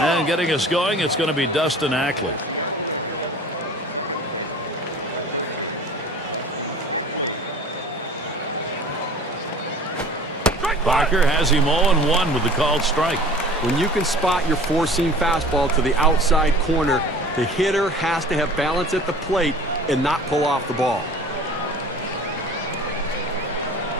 And getting us going, it's going to be Dustin Ackley. Parker has him 0-1 with the called strike. When you can spot your four-seam fastball to the outside corner, the hitter has to have balance at the plate and not pull off the ball.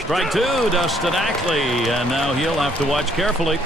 Strike 2, Dustin Ackley, and now he'll have to watch carefully.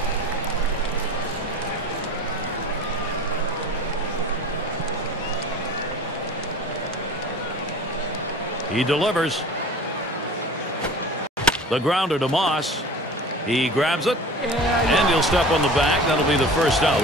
He delivers. The grounder to Moss. He grabs it, and he'll step on the bag. That'll be the first out.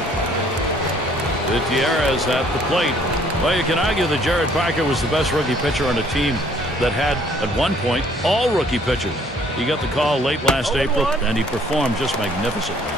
Gutierrez at the plate. Well, you can argue that Jared Parker was the best rookie pitcher on a team that had, at one point, all rookie pitchers. He got the call late last April, and he performed just magnificently.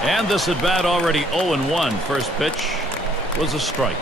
And this at-bat already 0-1. First pitch was a strike.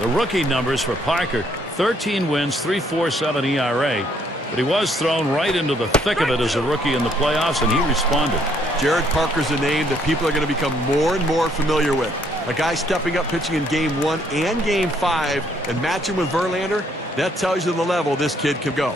The rookie numbers for Parker, 13 wins, 3.47 ERA. But he was thrown right into the thick of it as a rookie in the playoffs, and he responded. Jared Parker's a name that people are going to become more and more familiar with. A guy stepping up pitching in Game 1 and Game 5 and matching with Verlander, that tells you the level this kid can go.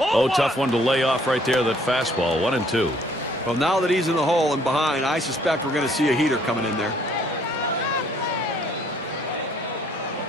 Oh, tough one to lay off right there, that fastball, 1-2. Well, now that he's in the hole and behind, I suspect we're going to see a heater coming in there.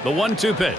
The 1-2 pitch.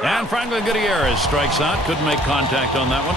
And Franklin Gutierrez strikes out. Couldn't make contact on that one.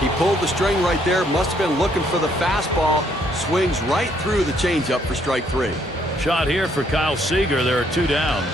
He pulled the string right there. Must have been looking for the fastball. Swings right through the changeup for strike 3. Shot here for Kyle Seager. There are 2 down.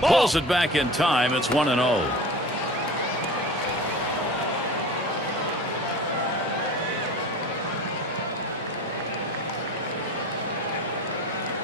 Pulls it back in time. It's 1-0.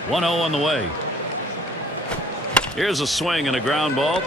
1-0 on the way. Here's a swing and a ground ball.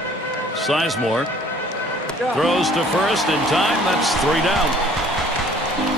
Sizemore throws to first in time. That's 3 down.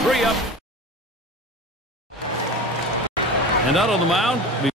3 up. And out on the mound, we've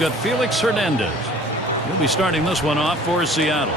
got Felix Hernandez. He'll be starting this one off for Seattle.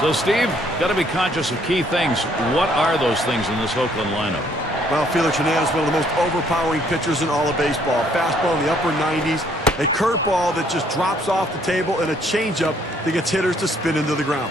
So, Steve, got to be conscious of key things. What are those things in this Oakland lineup? Well, Felix Hernandez, one of the most overpowering pitchers in all of baseball. Fastball in the upper 90s. A curveball that just drops off the table, and a changeup that gets hitters to spin into the ground.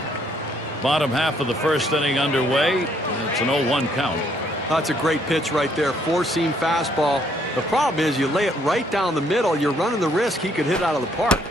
Bottom half of the first inning underway. It's an 0-1 count. That's a great pitch right there. Four-seam fastball. The problem is you lay it right down the middle. You're running the risk he could hit out of the park.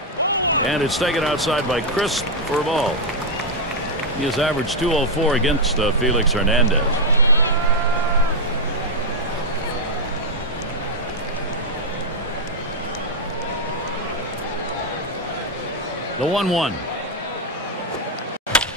And it's taken outside by Crisp for a ball. He has averaged 204 against Felix Hernandez. The 1-1.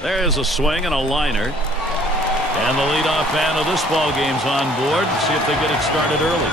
There's a swing and a liner. And the leadoff man of this ball game's on board. See if they get it started early.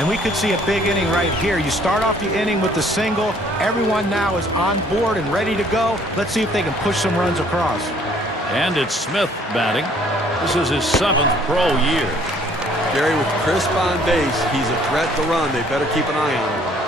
And we could see a big inning right here. You start off the inning with the single. Everyone now is on board and ready to go. Let's see if they can push some runs across. And it's Smith batting. This is his 7th pro year. Gary, with Crisp on base, he's a threat to run. They better keep an eye on him.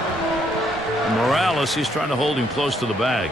Morales, he's trying to hold him close to the bag.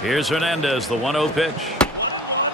Here's Hernandez, the 1-0 pitch.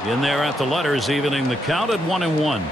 In there at the letters, evening the count at 1-1.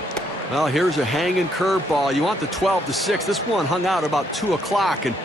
Well, here's a hanging curveball. You want the 12-6. This one hung out about 2 o'clock, and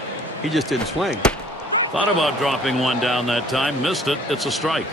he just didn't swing. Thought about dropping one down that time. Missed it. It's a strike.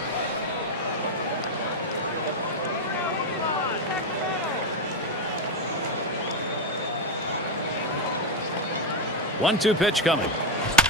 One-two pitch coming.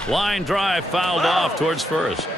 Line drive fouled off towards first.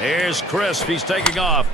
Here's Crisp. He's taking off.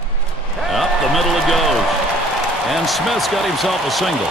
Up the middle it goes. And Smith's got himself a single.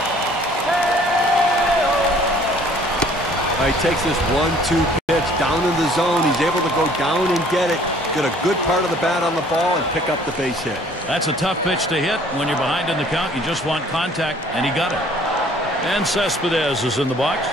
He takes this 1-2 pitch down in the zone. He's able to go down and get it. Get a good part of the bat on the ball and pick up the base hit. That's a tough pitch to hit. When you're behind in the count, you just want contact, and he got it. And Cespedes is in the box.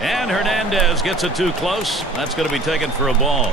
And Hernandez gets it too close. That's going to be taken for a ball.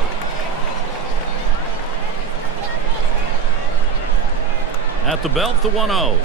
At the belt, the 1-0.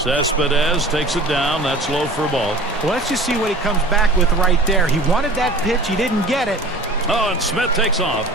Cespedes takes it down. That's low for a ball. Well, let's just see what he comes back with right there. He wanted that pitch. He didn't get it. Oh, and Smith takes off.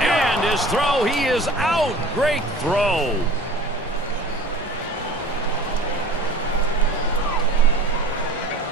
And his throw, he is out. Great throw.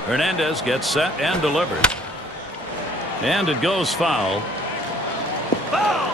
Hernandez gets set and delivers. And it goes foul. Foul!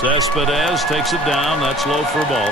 Cespedes takes it down. That's low for a ball.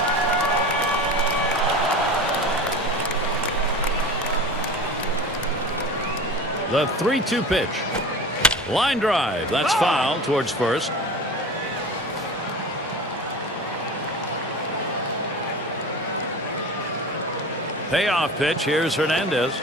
The 3-2 pitch. Line drive. That's foul towards first. Payoff pitch. Here's Hernandez.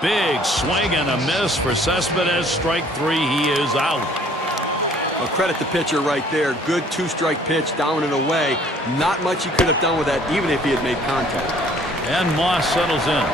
Big swing and a miss for Cespedes. Strike 3. He is out. Well, credit the pitcher right there. Good 2-strike pitch down and away. Not much he could have done with that, even if he had made contact. And Moss settles in.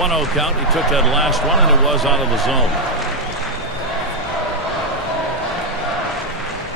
1-0 count. He took that last one, and it was out of the zone.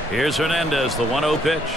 Here's Hernandez, the 1-0 pitch.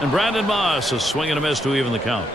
And Brandon Moss is swing and a miss to even the count.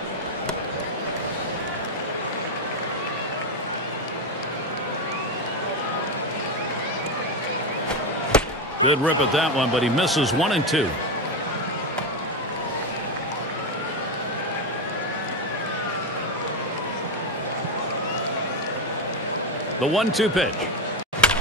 Good rip at that one, but he misses 1 and 2. The 1-2 pitch.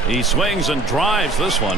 He swings and drives this one.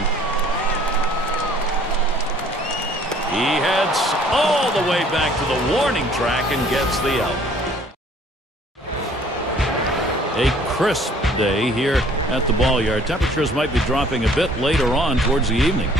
He heads all the way back to the warning track and gets the out. A crisp day here at the ball yard. Temperatures might be dropping a bit later on towards the evening.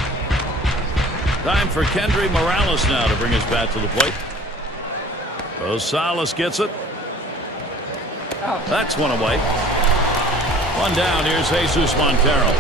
Time for Kendry Morales now to bring his bat to the plate. Rosales gets it. That's one away. One down. Here's Jesus Montero.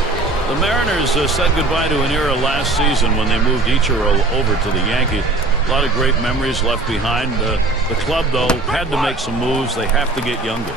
The Mariners said goodbye to an era last season when they moved Ichiro over to the Yankees. A lot of great memories left behind. The club, though, had to make some moves. They have to get younger.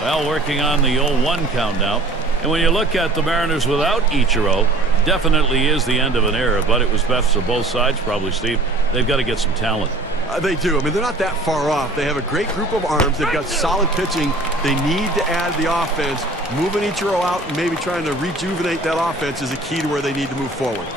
Well, working on the 0-1 count now. And when you look at the Mariners without Ichiro, definitely is the end of an era, but it was best for both sides probably, Steve. They've got to get some talent. They do. I mean, they're not that far off. They have a great group of arms. They've got solid pitching. They need to add the offense. Moving Ichiro out and maybe trying to rejuvenate that offense is a key to where they need to move forward.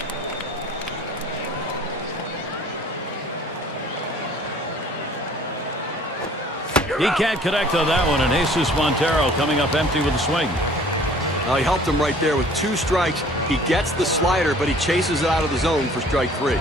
He can't connect on that one, and Jesus Montero coming up empty with a swing. He helped him right there with 2 strikes. He gets the slider, but he chases it out of the zone for strike 3.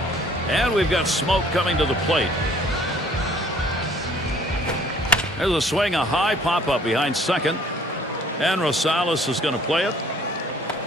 And we've got Smoke coming to the plate. There's a swing, a high pop-up behind second. And Rosales is going to play it.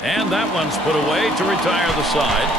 And that one's put away to retire the side.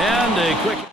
And a quick...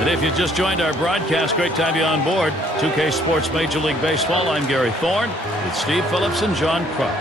And if you just joined our broadcast, great to have you on board. 2K Sports Major League Baseball. I'm Gary Thorne with Steve Phillips and John Kruk.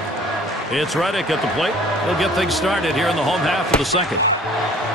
It's Reddick at the plate. He'll get things started here in the home half of the second.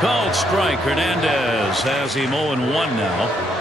Called strike. Hernandez has him 0-1 now.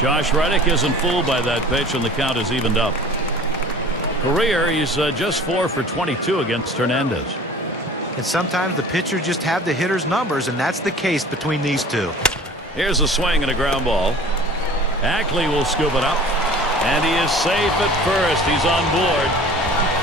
Josh Reddick isn't fooled by that pitch, and the count is evened up. Career, he's just 4 for 22 against Hernandez. And sometimes the pitcher just have the hitter's numbers, and that's the case between these two. Here's a swing and a ground ball. Ackley will scoop it up, and he is safe at first. He's on board.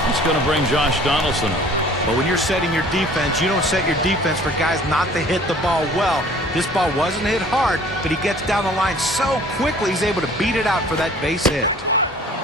He's going to bring Josh Donaldson up. But when you're setting your defense, you don't set your defense for guys not to hit the ball well. This ball wasn't hit hard, but he gets down the line so quickly he's able to beat it out for that base hit.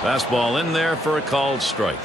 Fastball in there for a called strike.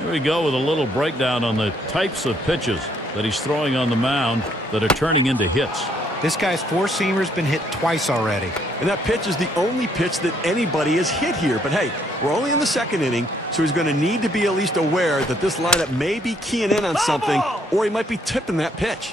Here we go with a little breakdown on the types of pitches that he's throwing on the mound that are turning into hits. This guy's four-seamer's been hit twice already. And that pitch is the only pitch that anybody has hit here. But hey, we're only in the second inning, so he's going to need to be at least aware that this lineup may be keying in on something, or he might be tipping that pitch.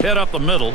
Hit up the middle.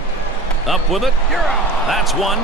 Up with it. That's one.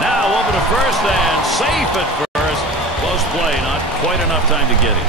Now over to first and safe at first. Close play. Not quite enough time to get him.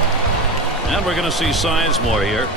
And we're going to see Sizemore here.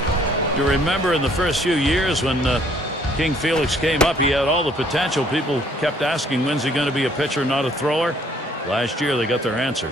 You remember in the first few years when King Felix came up, he had all the potential. People kept asking, when's he going to be a pitcher, not a thrower? Last year they got their answer.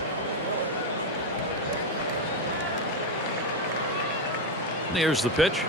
Here's the pitch.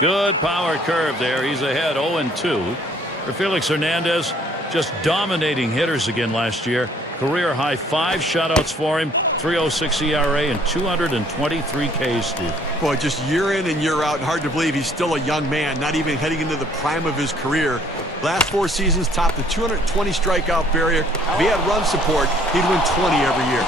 Good power curve there. He's ahead 0-2. For Felix Hernandez, just dominating hitters again last year. Career high 5 shutouts for him, 3.06 ERA and 223 Ks, Steve. Boy, just year in and year out, hard to believe he's still a young man, not even heading into the prime of his career. Last 4 seasons topped the 220 strikeout barrier. If he had run support, he'd win 20 every year.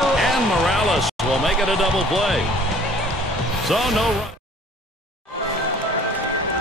And Morales will make it a double play. So no run.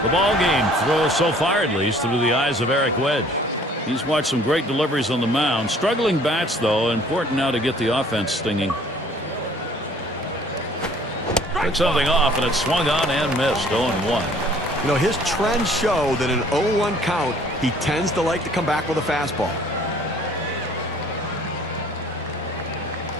The ball game throws so far, at least, through the eyes of Eric Wedge. He's watched some great deliveries on the mound. Struggling bats, though. Important now to get the offense stinging. Took something off, and it swung on and missed. 0-1. You know, his trends show that in 0-1 count, he tends to like to come back with a fastball.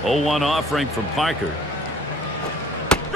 0-1 offering from Parker.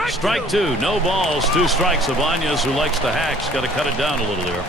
Strike 2. No balls. 2 strikes. Ibanez, who likes to hack, has got to cut it down a little there.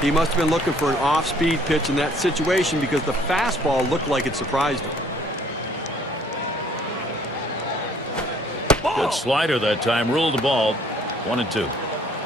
He must have been looking for an off-speed pitch in that situation because the fastball looked like it surprised him. Good slider that time. Ruled the ball. 1-2.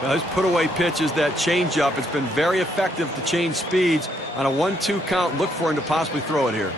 Now, his put-away pitch is that changeup. It's been very effective to change speeds. On a 1-2 count, look for him to possibly throw it here.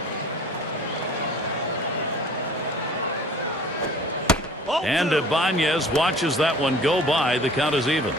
And Ibanez watches that one go by. The count is even.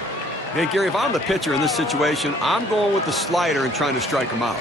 Hey, Gary, if I'm the pitcher in this situation, I'm going with the slider and trying to strike him out.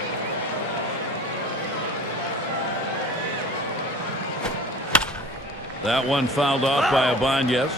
That one fouled off by Ibanez.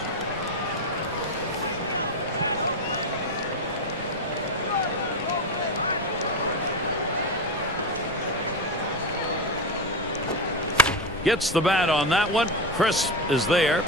Gets the bat on that one. Crisp is there.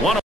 One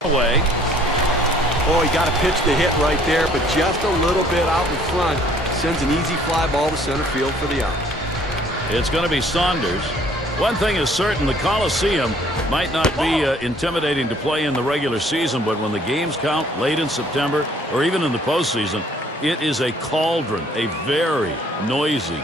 away. Oh, he got a pitch to hit right there, but just a little bit out in front. Sends an easy fly ball to center field for the out. It's going to be Saunders. One thing is certain, the Coliseum might not be intimidating to play in the regular season, but when the games count late in September or even in the postseason, it is a cauldron, a very noisy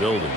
building.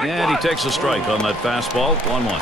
And he takes a strike on that fastball. 1-1.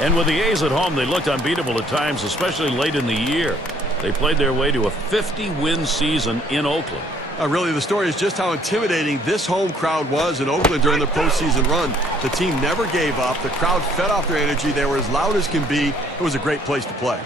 And with the A's at home, they looked unbeatable at times, especially late in the year. They played their way to a 50-win season in Oakland. Really, the story is just how intimidating this home crowd was in Oakland during the postseason run. The team never gave up. The crowd fed off their energy. They were as loud as can be. It was a great place to play.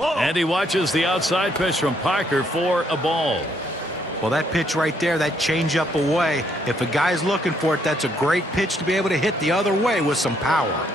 And he watches the outside pitch from Parker for a ball. Well, that pitch right there, that changeup away, if a guy's looking for it, that's a great pitch to be able to hit the other way with some power.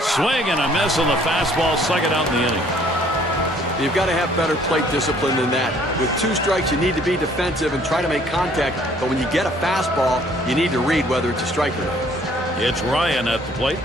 Swing and a miss on the fastball, second out in the inning. You've got to have better plate discipline than that. With 2 strikes, you need to be defensive and try to make contact. But when you get a fastball, you need to read whether it's a strike or not. It's Ryan at the plate.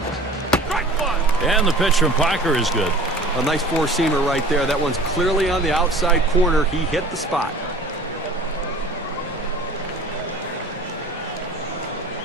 And the pitch from Parker is good. A nice 4-seamer right there. That one's clearly on the outside corner. He hit the spot.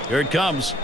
Here it comes.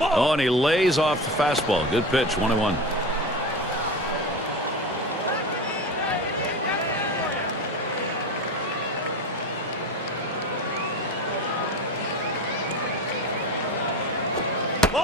Oh, and he lays off the fastball. Good pitch. 1-1.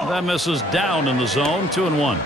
That misses down in the zone. 2-1.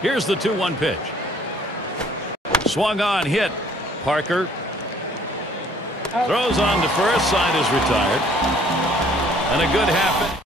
Here's the 2-1 pitch. Swung on, hit. Parker throws on to first. Side is retired. And a good half.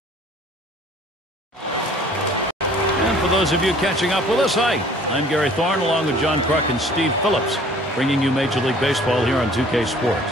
And for those of you catching up with us, hi, I'm Gary Thorne along with John Kruk and Steve Phillips, bringing you Major League Baseball here on 2K Sports.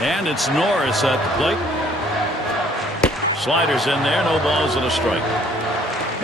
And it's Norris at the plate. Sliders in there, no balls and a strike.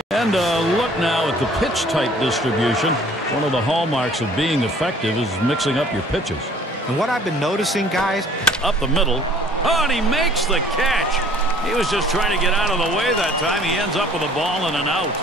And look now at the pitch type distribution. One of the hallmarks of being effective is mixing up your pitches. And what I've been noticing, guys, up the middle. Oh, and he makes the catch. He was just trying to get out of the way that time. He ends up with a ball and an out.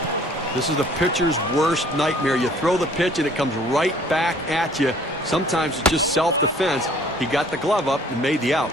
This is the pitcher's worst nightmare. You throw the pitch and it comes right back at you. Sometimes it's just self-defense. He got the glove up and made the out.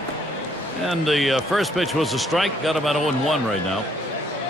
And the first pitch was a strike. Got about 0-1 right now.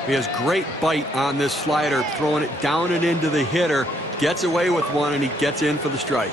He has great bite on this slider, throwing it down and into the hitter. Gets away with one, and he gets in for the strike.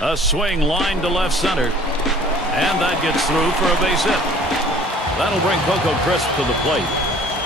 A swing line to left center. And that gets through for a base hit. That'll bring Coco Crisp to the plate.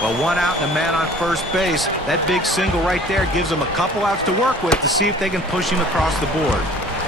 Well, one out and a man on first base. That big single right there gives them a couple outs to work with to see if they can push him across the board.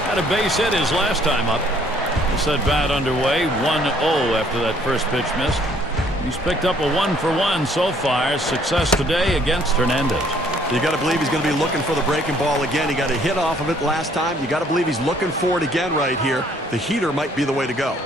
Had a base hit his last time up. This at bat underway, 1-0 after that first pitch missed. He's picked up a 1-for-1 so far. Success today against Hernandez. You got to believe he's going to be looking for the breaking ball again. He got a hit off of it last time. You got to believe he's looking for it again right here. The heater might be the way to go.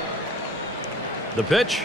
The pitch.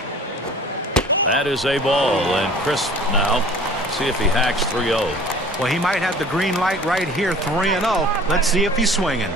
That is a ball, and Crisp now. See if he hacks 3-0. Well, he might have the green light right here, 3-0. Let's see if he's swinging.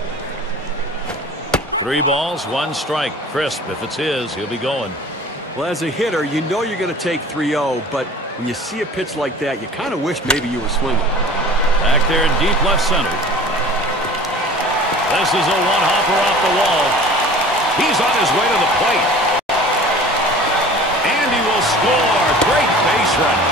3 balls, 1 strike. Crisp, if it's his, he'll be going. Well, as a hitter, you know you're going to take 3-0, but when you see a pitch like that, you kind of wish maybe you were swinging. Back there in deep left center. This is a one-hopper off the wall. He's on his way to the plate. And he will score. Great base running.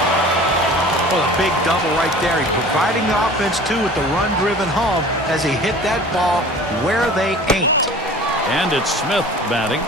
Well, a big double right there. He's providing the offense, too, with the run-driven home as he hit that ball where they ain't. And it's Smith batting.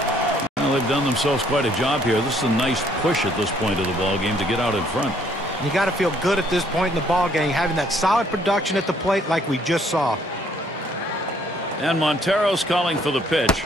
Well, they've done themselves quite a job here. This is a nice push at this point of the ball game to get out in front. You got to feel good at this point in the ball game, having that solid production at the plate like we just saw. And Montero's calling for the pitch.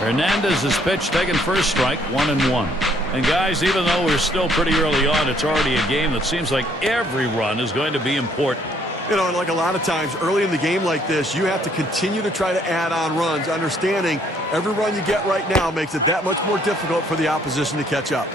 Hernandez's pitch taken first strike, 1-1. And guys, even though we're still pretty early on, it's already a game that seems like every run is going to be important. You know, and like a lot of times early in the game like this, you have to continue to try to add on runs, understanding every run you get right now makes it that much more difficult for the opposition to catch up.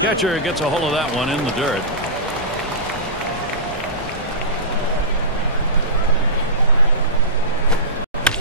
Catcher gets a hold of that one in the dirt.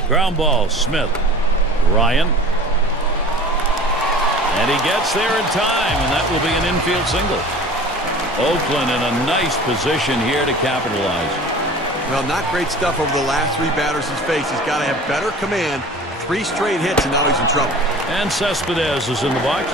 Ground ball, Smith. Ryan. And he gets there in time, and that will be an infield single. Oakland in a nice position here to capitalize. Well, not great stuff over the last 3 batters he's faced. He's got to have better command. 3 straight hits, and now he's in trouble. And Cespedes is in the box.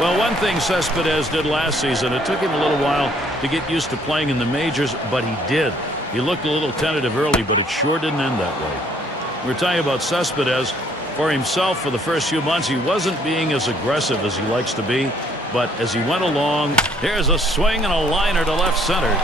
Well, one thing Cespedes did last season, it took him a little while to get used to playing in the majors, but he did. He looked a little tentative early, but it sure didn't end that way. We're talking about Cespedes. For himself, for the first few months, he wasn't being as aggressive as he likes to be. But as he went along, here's a swing and a liner to left center.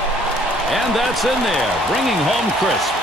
And that's in there, bringing home Crisp.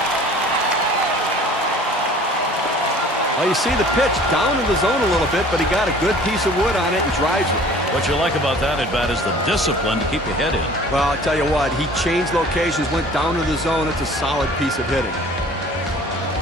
Well, you see the pitch down in the zone a little bit, but he got a good piece of wood on it and drives it. What you like about that at bat is the discipline to keep your head in. Well, I'll tell you what, he changed locations, went down to the zone. It's a solid piece of hitting.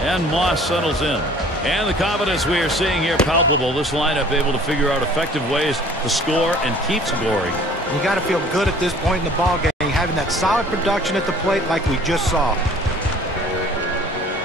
And Moss settles in. And the confidence we are seeing here palpable. This lineup able to figure out effective ways to score and keep scoring. You got to feel good at this point in the ball game, having that solid production at the plate like we just saw.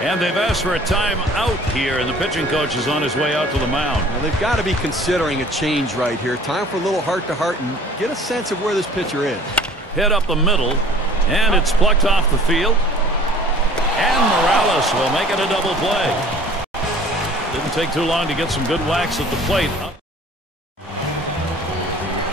And they've asked for a timeout here, and the pitching coach is on his way out to the mound. Well, they've got to be considering a change right here. Time for a little heart-to-heart and get a sense of where this pitcher is. Hit up the middle, and it's plucked off the field. And Morales will make it a double play. Didn't take too long to get some good whacks at the plate.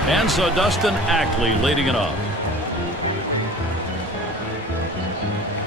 And so Dustin Ackley leading it off.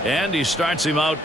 And he starts him out.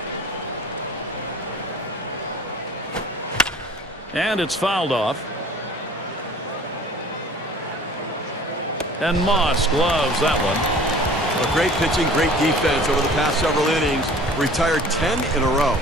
And it's fouled off. And Moss gloves that one. Well, great pitching, great defense over the past several innings. Retired 10 in a row.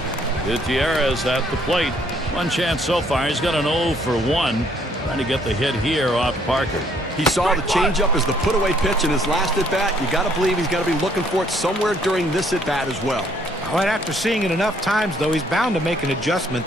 Gutierrez at the plate. One chance so far. He's got an 0 for 1. Trying to get the hit here off Parker. He saw the changeup as the put-away pitch in his last at-bat. You got to believe he's got to be looking for it somewhere during this at-bat as well. Right after seeing it enough times, though, he's bound to make an adjustment.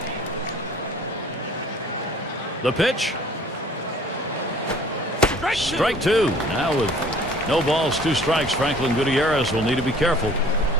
The pitch. Strike two. Now with no balls, 2 strikes, Franklin Gutierrez will need to be careful.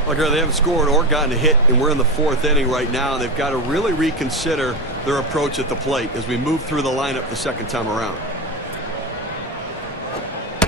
Look, they haven't scored or gotten a hit, and we're in the 4th inning right now. They've got to really reconsider their approach at the plate as we move through the lineup the second time around.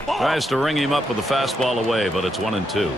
Tries to ring him up with a fastball away, but it's 1-2.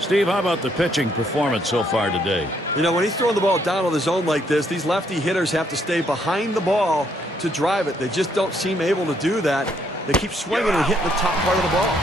Steve, how about the pitching performance so far today? You know, when he's throwing the ball down on the zone like this, these lefty hitters have to stay behind the ball to drive it. They just don't seem able to do that. They keep swinging and hitting the top part of the ball.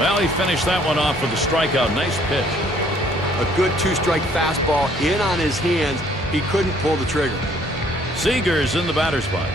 Well, he finished that one off with a strikeout. Nice pitch. A good 2-strike fastball in on his hands. He couldn't pull the trigger. Seager's in the batter's box.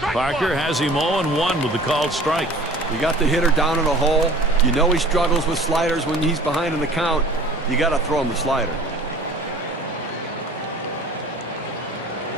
Parker has him 0-1 with the called strike. You got the hitter down in a hole. You know he struggles with sliders when he's behind in the count. You got to throw him the slider.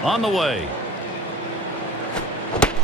On the way.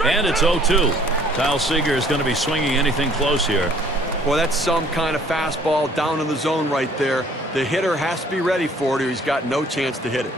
And it's 0-2. Kyle Seager is going to be swinging anything close here. Boy, that's some kind of fastball down in the zone right there. The hitter has to be ready for it or he's got no chance to hit it.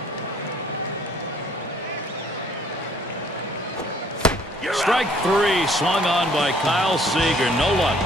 Strike 3 swung on by Kyle Seager. No luck.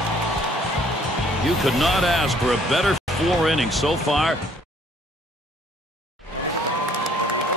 You could not ask for a better 4 innings so far.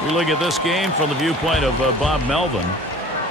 We look at this game from the viewpoint of Bob Melvin.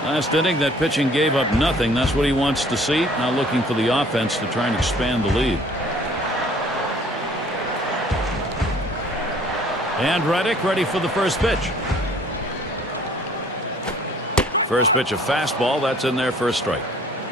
Last inning, that pitching gave up nothing. That's what he wants to see. Now looking for the offense to try and expand the lead. And Reddick ready for the first pitch. First pitch, a fastball. That's in there for a strike.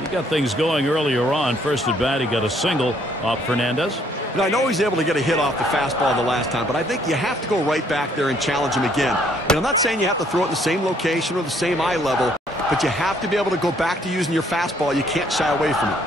He got things going earlier on. First at bat, he got a single off Fernandez. And I know he's able to get a hit off the fastball the last time, but I think you have to go right back there and challenge him again. And I'm not saying you have to throw it in the same location or the same eye level, but you have to be able to go back to using your fastball. You can't shy away from it.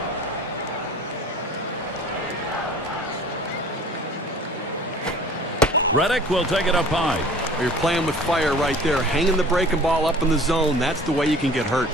Reddick will take it up high. You're playing with fire right there, hanging the breaking ball up in the zone. That's the way you can get hurt.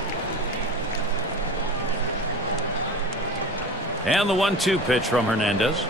And the 1-2 pitch from Hernandez.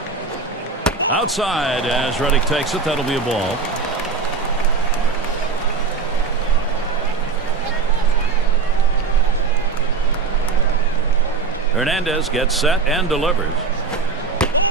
Outside as Reddick takes it. That'll be a ball. Hernandez gets set and delivers.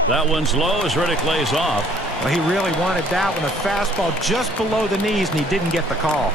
That one's low as Reddick lays off. Well, he really wanted that one, a fastball just below the knees, and he didn't get the call.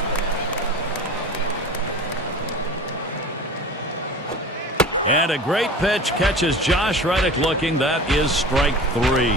And a great pitch catches Josh Reddick looking. That is strike 3.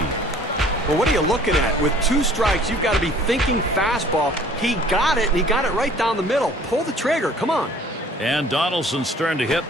Well, what are you looking at? With 2 strikes, you've got to be thinking fastball. He got it, and he got it right down the middle. Pull the trigger. Come on. And Donaldson's turn to hit.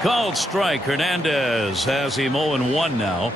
Called strike. Hernandez has him 0-1 now.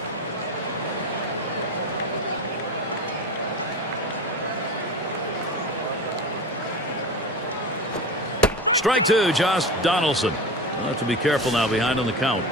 Strike 2, Josh Donaldson. We'll have to be careful now behind on the count.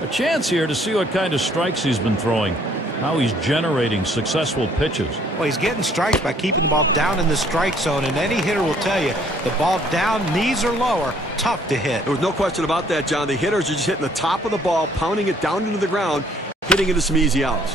A chance here to see what kind of strikes he's been throwing. How he's generating successful pitches. Well, he's getting strikes by keeping the ball down in the strike zone, and any hitter will tell you the ball down, knees are lower, tough to hit. There was no question about that, John. The hitters are just hitting the top of the ball, pounding it down into the ground, hitting into some easy outs.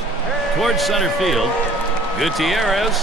Towards center field, Gutierrez.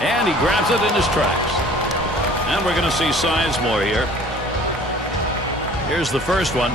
And he grabs it in his tracks. And we're going to see Sizemore here. Here's the first one.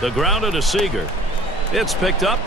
The grounder to Seager. It's picked up.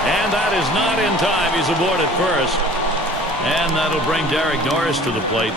And that is not in time. He's aboard at first. And that'll bring Derek Norris to the plate.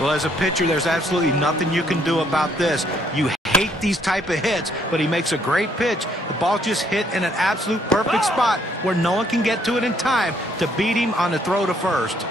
Well, as a pitcher, there's absolutely nothing you can do about this. You hate these type of hits, but he makes a great pitch. The ball just hit in an absolute perfect spot where no one can get to it in time to beat him on the throw to first.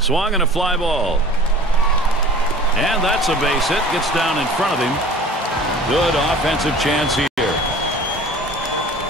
Swung and a fly ball. And that's a base hit. Gets down in front of him. Good offensive chance here.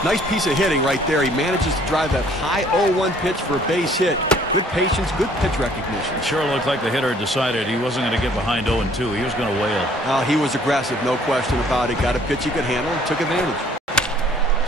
Nice piece of hitting right there. He manages to drive that high 0-1 pitch for a base hit. Good patience, good pitch recognition. It sure looked like the hitter decided he wasn't going to get behind 0-2. He was going to wail. He was aggressive, no question about it. Got a pitch he could handle and took advantage.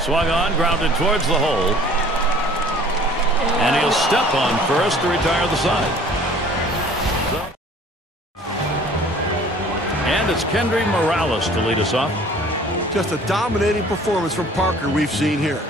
Swung on, grounded towards the hole. And he'll step on first to retire the side. And it's Kendry Morales to lead us off. Just a dominating performance from Parker we've seen here.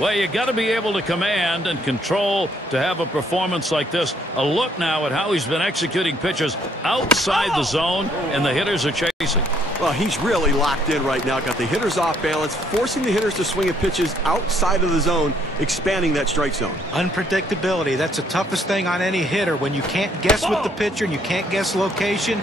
Well, you got to be able to command and control to have a performance like this. A look now at how he's been executing pitches outside the zone, and the hitters are chasing. Well, he's really locked in right now. Got the hitters off balance, forcing the hitters to swing at pitches outside of the zone, expanding that strike zone. Unpredictability, that's the toughest thing on any hitter. When you can't guess with the pitcher and you can't guess location,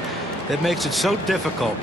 that makes it so difficult.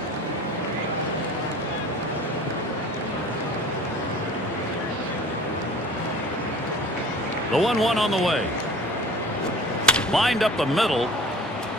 The 1-1 on the way. Lined up the middle.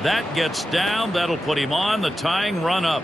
That gets down. That'll put him on the tying run up.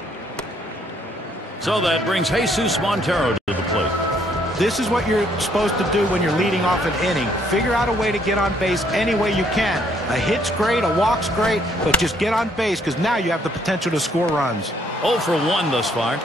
So that brings Jesus Montero to the plate. This is what you're supposed to do when you're leading off an inning. Figure out a way to get on base any way you can. A hit's great, a walk's great, but just get on base because now you have the potential to score runs. 0 for 1 thus far.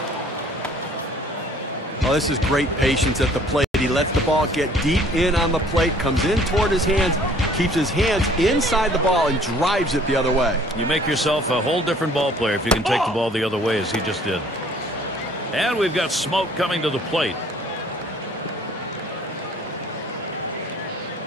Oh, this is great patience at the plate. He lets the ball get deep in on the plate, comes in toward his hands, keeps his hands inside the ball, and drives it the other way. You make yourself a whole different ball player if you can take the ball the other way as he just did. And we've got smoke coming to the plate.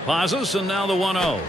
Pauses, and now the 1-0.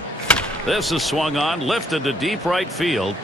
This is swung on, lifted to deep right field.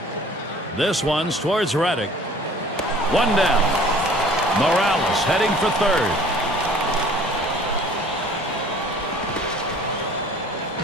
This one's towards Reddick. One down. Morales heading for third.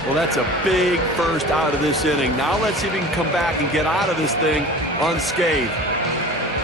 Well, that's a big first out of this inning. Now let's see if he can come back and get out of this thing unscathed.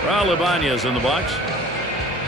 Raul Ibanez in the box.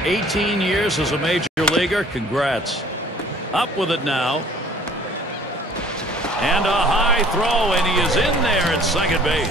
18 years as a major leaguer. Congrats. Up with it now. And a high throw, and he is in there at second base.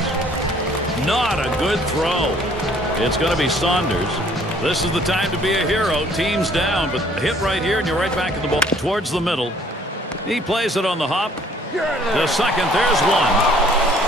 Not a good throw. It's going to be Saunders. This is the time to be a hero. Team's down, but hit right here, and you're right back at the ball towards the middle. He plays it on the hop. The second, there's one.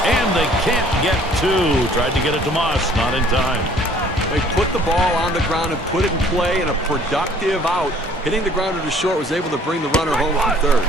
And they can't get two. Tried to get it to Moss, not in time. They put the ball on the ground and put it in play, and a productive out. Hitting the grounder to short was able to bring the runner home from third.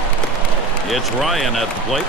It's Ryan at the plate.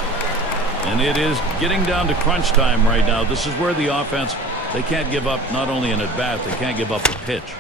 And it is getting down to crunch time right now. This is where the offense, they can't give up not only an at-bat, they can't give up a pitch.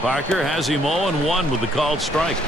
Parker has him 0-1 with the called strike.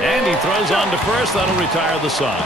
And he throws on to first. That'll retire the side.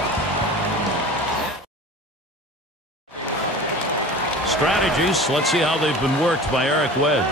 Strategies. Let's see how they've been worked by Eric Wedge.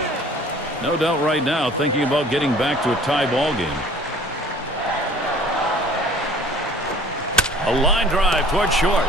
No doubt right now thinking about getting back to a tie ball game. A line drive toward short.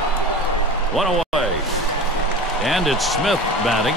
One away. And it's Smith batting.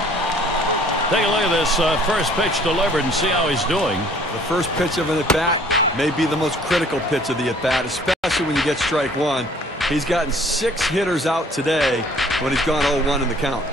Take a look at this first pitch delivered and see how he's doing. The first pitch of an at-bat may be the most critical pitch of the at-bat, especially when you get strike one. He's gotten 6 hitters out today when he's gone 0-1 in the count.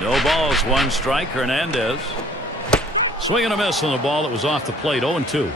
No balls, 1 strike. Hernandez. Swing and a miss on the ball that was off the plate. 0-2.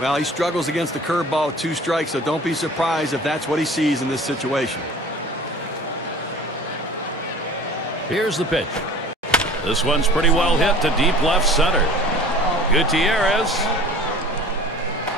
Well, he struggles against the curveball with 2 strikes, so don't be surprised if that's what he sees in this situation. Here's the pitch. This one's pretty well hit to deep left center. Gutierrez.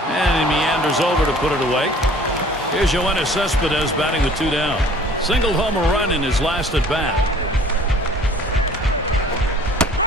And he meanders over to put it away. Here's Yoenis Cespedes batting with 2 down. Singled home a run in his last at bat.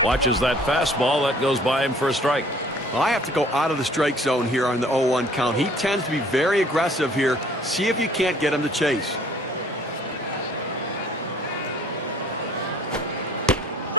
Watches that fastball. That goes by him for a strike. Well, I have to go out of the strike zone here on the 0-1 count. He tends to be very aggressive here. See if you can't get him to chase.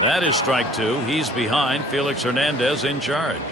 That is strike 2. He's behind. Felix Hernandez in charge.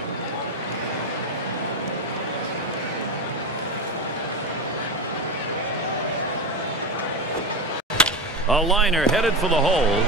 A liner headed for the hole.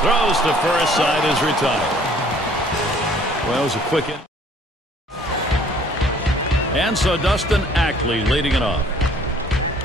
Throws to first, side is retired. Well, it was a quick in. And so Dustin Ackley leading it off.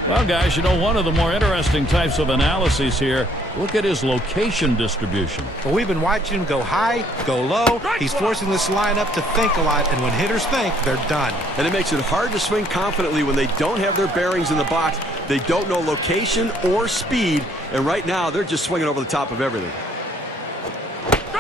Well, guys, you know, one of the more interesting types of analyses here, look at his location distribution. Well, we've been watching him go high, go low. He's forcing this lineup to think a lot, and when hitters think, they're done. And it makes it hard to swing confidently when they don't have their bearings in the box. They don't know location or speed, and right now they're just swinging over the top of everything.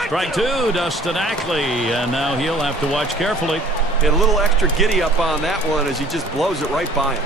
Strike two, Dustin Ackley, and now he'll have to watch carefully. Get a little extra giddy up on that one as he just blows it right by him.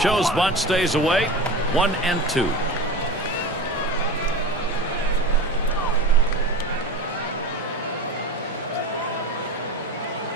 Shows bunt, stays away. 1-2.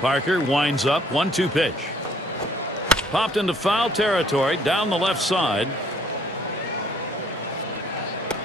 Parker winds up. 1-2 pitch. Popped into foul territory down the left side.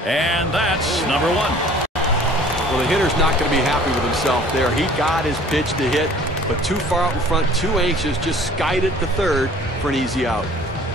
And that's number one. Well, the hitter's not going to be happy with himself there. He got his pitch to hit, but too far out in front, too anxious, just skied it to third for an easy out.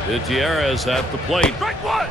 Gutierrez at the plate. Strike one.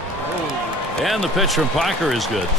And the pitch from Parker is good.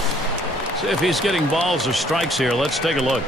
See if he's getting balls or strikes here. Let's take a look.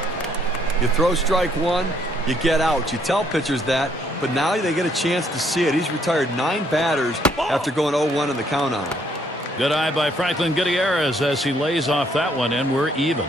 You throw strike one, you get out. You tell pitchers that, but now they get a chance to see it. He's retired 9 batters after going 0-1 in the count on him. Good eye by Franklin Gutierrez as he lays off that one, and we're even.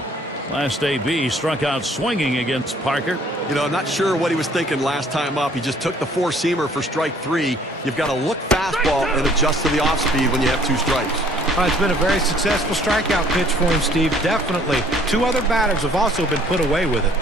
Last AB struck out swinging against Parker. You know, I'm not sure what he was thinking last time up. He just took the 4-seamer for strike 3. You've got to look fastball and adjust to the off speed when you have 2 strikes. It's been a very successful strikeout pitch for him, Steve. Definitely. 2 other batters have also been put away with it.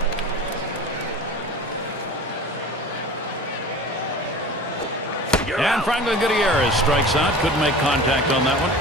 And Franklin Gutierrez strikes out. Couldn't make contact on that one.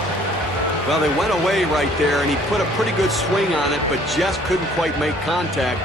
Well, they went away right there, and he put a pretty good swing on it, but just couldn't quite make contact.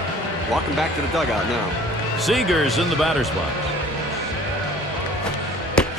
Walking back to the dugout now. Seager's in the batter's box.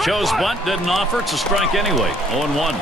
Shows bunt, didn't offer. It's a strike anyway. 0-1.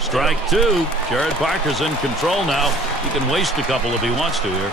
Strike two. Jared Parker's in control now. He can waste a couple if he wants to here.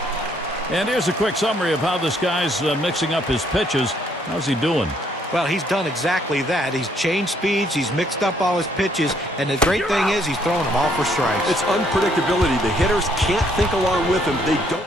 And here's a quick summary of how this guy's mixing up his pitches. How's he doing? Well, he's done exactly that. He's changed speeds, he's mixed up all his pitches, and the great thing is he's throwing them all for strikes. It's unpredictability. The hitters can't think along with him. They don't.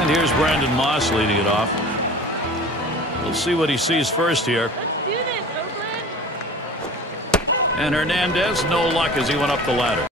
And here's Brandon Moss leading it off. We'll see what he sees first here. Let's do this, Oakland. And Hernandez, no luck as he went up the ladder.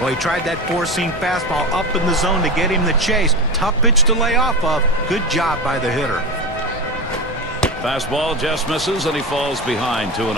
Well, he tried that 4-seam fastball up in the zone to get him the chase. Tough pitch to lay off of. Good job by the hitter. Fastball just misses, and he falls behind 2-0.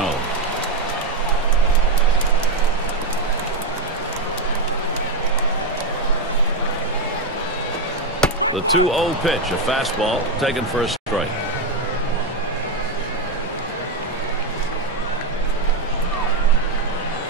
The 2-0 pitch, a fastball taken for a strike.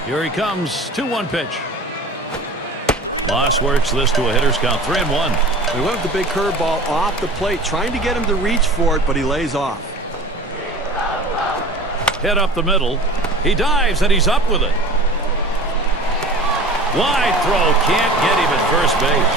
Here he comes. 2-1 pitch. Moss works this to a hitter's count. 3-1. They went with the big curveball off the plate, trying to get him to reach for it, but he lays off. Hit up the middle. He dives, and he's up with it. Wide throw. Can't get him at first base.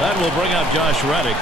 That will bring up Josh Reddick.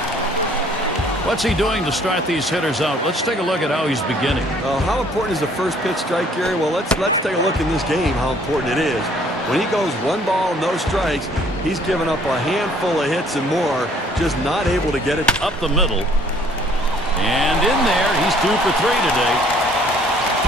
What's he doing to start these hitters out? Let's take a look at how he's beginning. How important is the first pitch strike, Gary? Well, let's take a look in this game how important it is. When he goes 1 ball, no strikes, he's given up a handful of hits and more, just not able to get it up the middle. And in there, he's 2 for 3 today.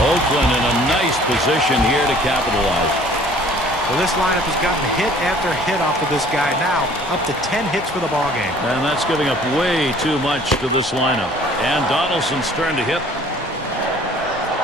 Oakland in a nice position here to capitalize. Well, this lineup has gotten hit after hit off of this guy now, up to 10 hits for the ballgame. And that's giving up way too much to this lineup. And Donaldson's turn to hit.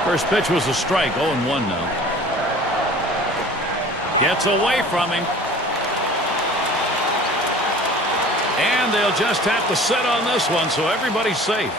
First pitch was a strike. 0-1 now. Gets away from him. And they'll just have to sit on this one, so everybody's safe.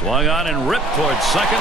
Swung on and ripped towards second.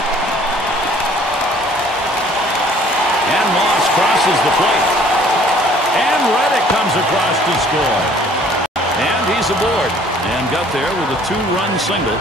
And Moss crosses the plate. And Reddick comes across to score. And he's aboard. And got there with a 2-run single.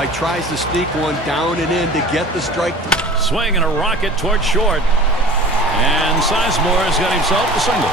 He tries to sneak one down and in to get the strike. Swing and a rocket towards short. And Sizemore has got himself a single.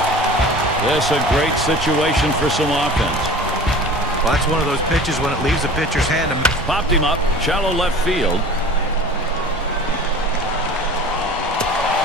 This a great situation for some offense. Well, that's one of those pitches when it leaves the pitcher's hand. Popped him up, shallow left field.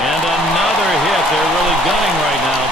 And another hit. They're really gunning right now.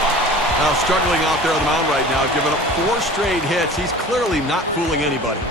Now struggling out there on the mound right now, giving up 4 straight hits. He's clearly not fooling anybody.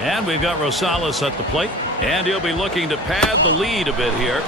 And we've got Rosales at the plate. And he'll be looking to pad the lead a bit here.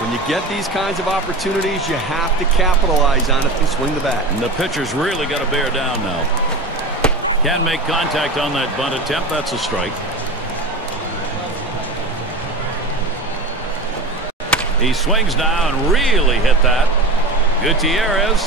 When you get these kinds of opportunities, you have to capitalize on it and swing the bat. And the pitcher's really got to bear down now. Can't make contact on that bunt attempt. That's a strike. He swings now and really hit that. Gutierrez.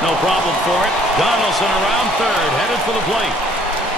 No problem for it. Donaldson around third, headed for the plate.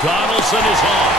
Donaldson is on.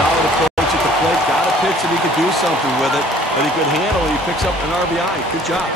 Solid approach at the plate. Got a pitch that he could do something with it, but he could handle it. He picks up an RBI. Good job.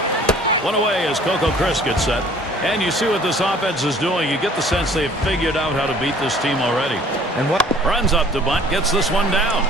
One away as Coco Chris gets set. And you see what this offense is doing. You get the sense they've figured out how to beat this team already. And what runs up to bunt, gets this one down.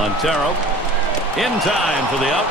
Montero in time for the out.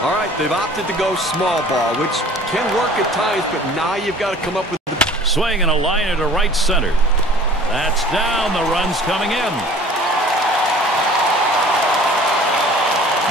All right, they've opted to go small ball, which can work at times, but now you've got to come up with the swing and a liner to right center. That's down. The run's coming in.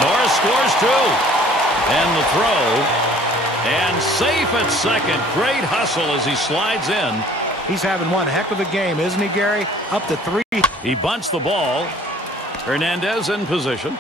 Norris scores two. And the throw. And safe at second. Great hustle as he slides in. He's having one heck of a game, isn't he, Gary? Up to 3. He bunts the ball. Hernandez in position.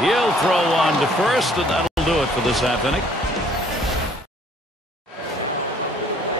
He'll throw on to first, and that'll do it for this half inning.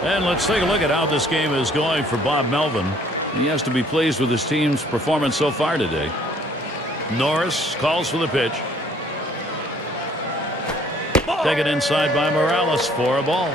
And let's take a look at how this game is going for Bob Melvin. He has to be pleased with his team's performance so far today. Norris calls for the pitch. Taken inside by Morales for a ball.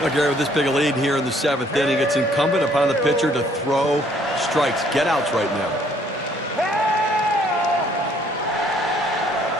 Well, Gary, with this big a lead here in the 7th inning, it's incumbent upon the pitcher to throw strikes, get outs right now.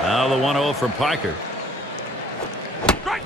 Now the 1-0 from Parker.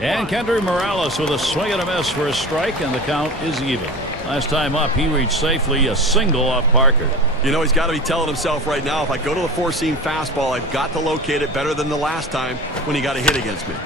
And Kendry Morales with a swing and a miss for a strike, and the count is even. Last time up, he reached safely a single off Parker. You know, he's got to be telling himself right now, if I go to the four-seam fastball, I've got to locate it better than the last time when he got a hit against me.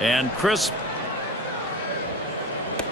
And crisp.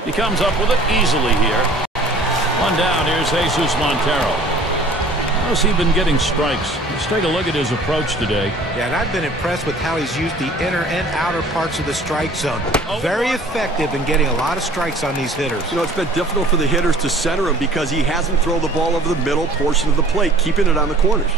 He comes up with it easily here. One down. Here's Jesus Montero. How's he been getting strikes? Let's take a look at his approach today. Yeah, and I've been impressed with how he's used the inner and outer parts of the strike zone. Very effective in getting a lot of strikes on these hitters. You know, it's been difficult for the hitters to center him because he hasn't thrown the ball over the middle portion of the plate, keeping it on the corners.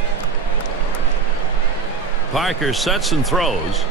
Parker sets and throws.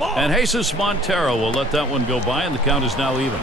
And Jesus Montero will let that one go by, and the count is now even.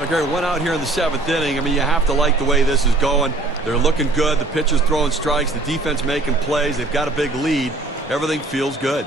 Okay, one out here in the 7th inning. I mean, you have to like the way this is going. They're looking good. The pitcher's throwing strikes. The defense making plays. They've got a big lead. Everything feels good.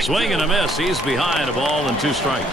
Swing and a miss. He's behind a ball and 2 strikes.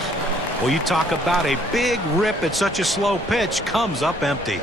Well, you talk about a big rip at such a slow pitch. Comes up empty.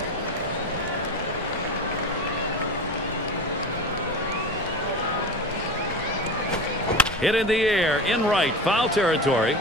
Hit in the air, in right, foul territory.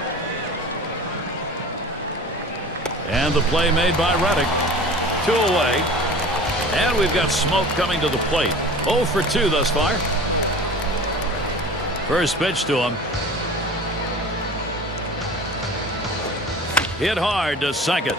And the play made by Reddick. 2 away. And we've got smoke coming to the plate. 0 for 2 thus far. First pitch to him. Hit hard to second.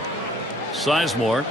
Sizemore.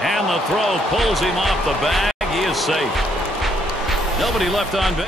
And the throw pulls him off the bag. He is safe. Nobody left on base.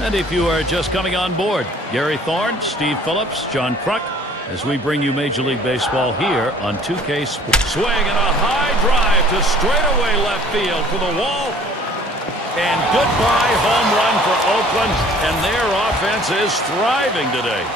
And if you are just coming on board, Gary Thorne, Steve Phillips, John Kruk, as we bring you Major League Baseball here on 2K Sports. Swing and a high drive to straightaway left field for the wall. And goodbye home run for Oakland, and their offense is thriving today.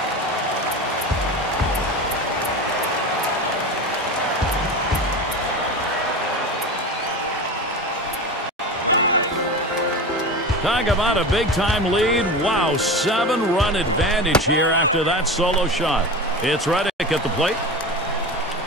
Talk about a big-time lead. Wow, 7-run advantage here after that solo shot. It's Reddick at the plate.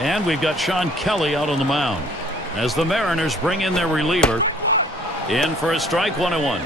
And we've got Sean Kelly out on the mound as the Mariners bring in their reliever. In for a strike, 1-1.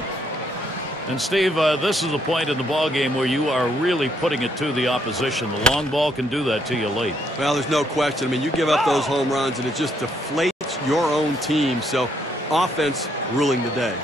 And Steve, this is the point in the ball game where you are really putting it to the opposition. The long ball can do that to you late. Well, there's no question. I mean, you give up those home runs and it just deflates your own team. So offense ruling the day.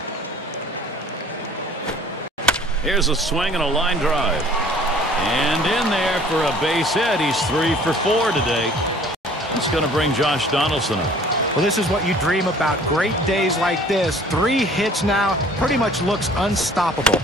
Here's a swing and a line drive. And in there for a base hit. He's 3 for 4 today. It's going to bring Josh Donaldson up. Well, this is what you dream about. Great days like this. 3 hits now. Pretty much looks unstoppable.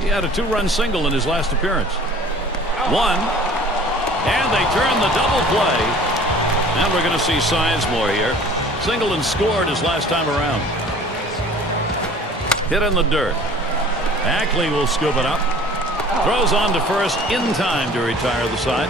He had a 2-run single in his last appearance. 1. And they turn the double play. And we're going to see Sizemore here. Singleton scored his last time around. Hit in the dirt. Ackley will scoop it up. Throws on to first in time to retire the side.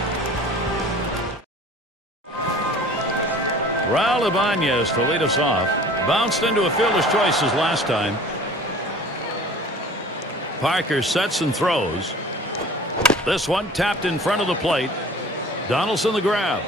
Raul Ibanez to lead us off. Bounced into a fielder's choices last time. Parker sets and throws. This one tapped in front of the plate. Donaldson the grab.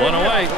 One away.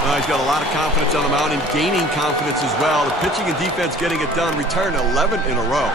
Well, he's got a lot of confidence on the mound and gaining confidence as well. The pitching and defense getting it done. Retiring 11 in a row.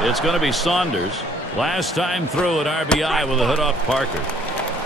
It's going to be Saunders. Last time through at RBI with a hit off Parker.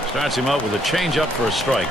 Starts him out with a changeup for a strike.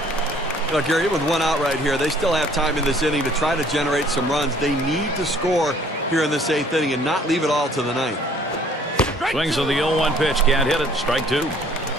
Look, Gary, with one out right here, they still have time in this inning to try to generate some runs. They need to score here in this 8th inning and not leave it all to the 9th. Swings on the 0-1 pitch. Can't hit it. Strike 2.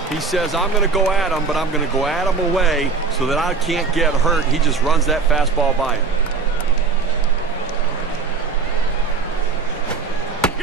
He says, I'm going to go at him, but I'm going to go at him away so that I can't get hurt. He just runs that fastball by him.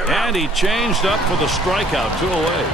And he changed up for the strikeout. 2 away.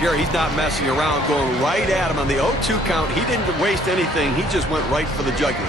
Gary, he's not messing around, going right at him on the 0-2 count. He didn't waste anything. He just went right for the jugular.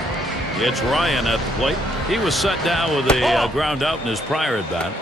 It's Ryan at the plate. He was set down with a ground out in his prior at bat.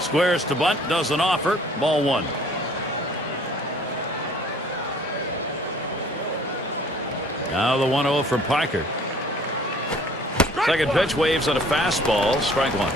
Squares to bunt, doesn't offer. Ball 1. Now the 1-0 from Parker. Second pitch, waves at a fastball. Strike 1.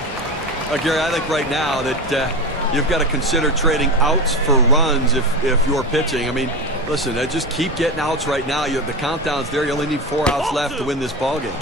Gary, I think right now that you've got to consider trading outs for runs if you're pitching. I mean, listen, just keep getting outs right now. The countdown's there. You only need 4 outs left to win this ball game.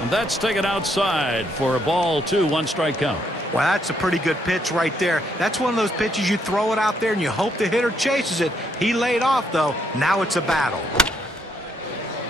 And that's taken outside for a ball 2, 1 strike count. Well, that's a pretty good pitch right there. That's one of those pitches you throw it out there and you hope the hitter chases it. He laid off, though. Now it's a battle.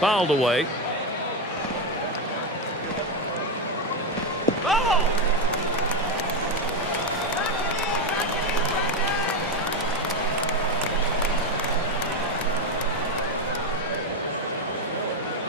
Fouled away.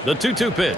The 2-2 pitch.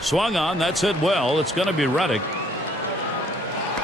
Swung on. That's hit well. It's going to be Reddick.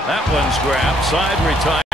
That one's grabbed. Side retired.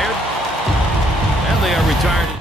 And they are retired.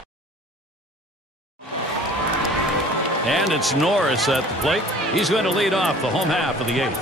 And it's Norris at the plate. He's going to lead off the home half of the 8th.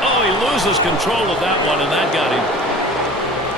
Oh, he loses control of that one, and that got him.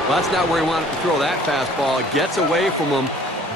Well, that's not where he wanted to throw that fastball. It gets away from him.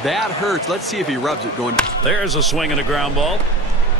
That hurts. Let's see if he rubs it going. There's a swing and a ground ball.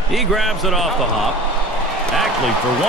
He grabs it off the hop. Ackley for 1.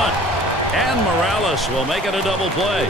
And Morales will make it a double play.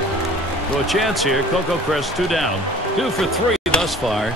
So a chance here. Coco Crisp 2 down. 2 for 3 thus far.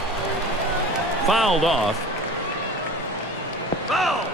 Fouled off. Foul.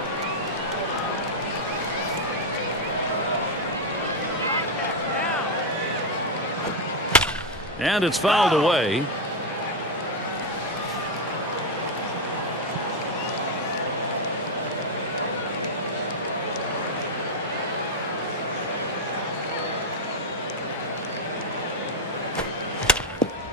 And it's fouled away.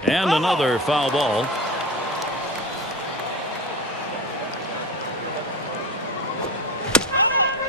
And another foul ball.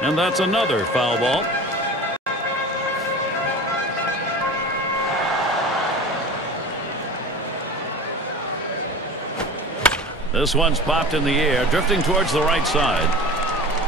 And that's another foul ball. This one's popped in the air, drifting towards the right side.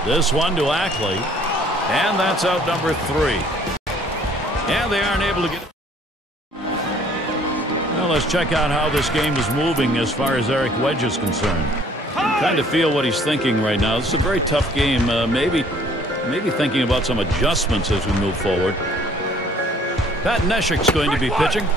This one to Ackley. And that's out number 3. And they aren't able to get. Well, let's check out how this game is moving as far as Eric Wedge is concerned. Kind of feel what he's thinking right now. This is a very tough game. Maybe thinking about some adjustments as we move forward. Pat Neshek's going to be pitching.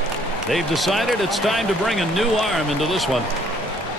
They've decided it's time to bring a new arm into this one.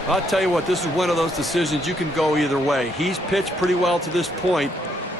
I'll tell you what, this is one of those decisions you can go either way. He's pitched pretty well to this point,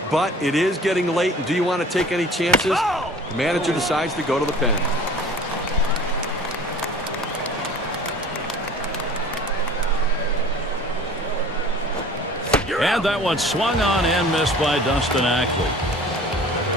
but it is getting late. And do you want to take any chances? The manager decides to go to the pen. And that one swung on and missed by Dustin Ackley.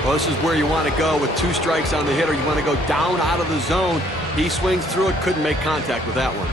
Well, this is where you want to go with 2 strikes on the hitter. You want to go down out of the zone. He swings through it, couldn't make contact with that one.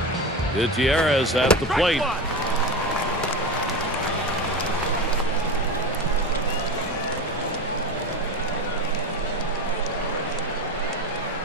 Gutierrez at the plate.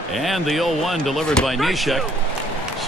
And the 0-1 delivered by Neshek.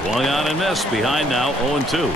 Swung on and missed. Behind now, 0-2.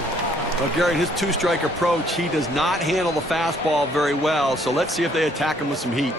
Well, Gary, in his two-strike approach, he does not handle the fastball very well, so let's see if they attack him with some heat.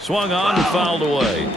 Swung on and fouled away.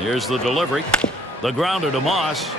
Here's the delivery. The grounder to Moss.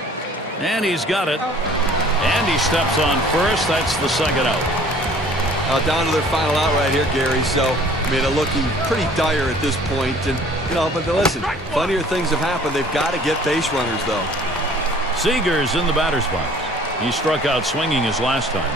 And he's got it. And he steps on first. That's the second out. Down to their final out right here, Gary. So, I mean, they're looking pretty dire at this point. And, you know, but listen, funnier things have happened. They've got to get base runners, though. Seager's in the batter's box. He struck out swinging his last time.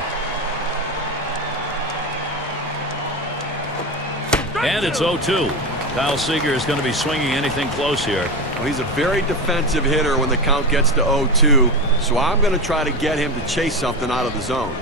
And it's 0-2. Kyle Seager is going to be swinging anything close here. Well, he's a very defensive hitter when the count gets to 0-2, so I'm going to try to get him to chase something out of the zone.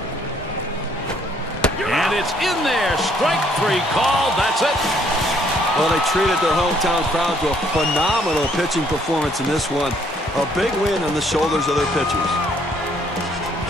And it's in there. Strike three called. That's it. Well, they treated their hometown crowd to a phenomenal pitching performance in this one. A big win on the shoulders of their pitchers.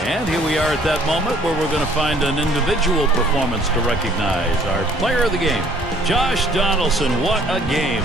And here we are at that moment where we're going to find an individual performance to recognize. Our player of the game, Josh Donaldson. What a game.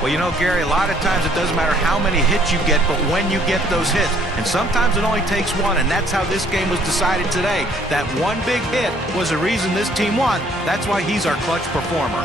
Well, you know, Gary, a lot of times it doesn't matter how many hits you get, but when you get those hits. And sometimes it only takes one, and that's how this game was decided today. That one big hit was the reason this team won. That's why he's our clutch performer.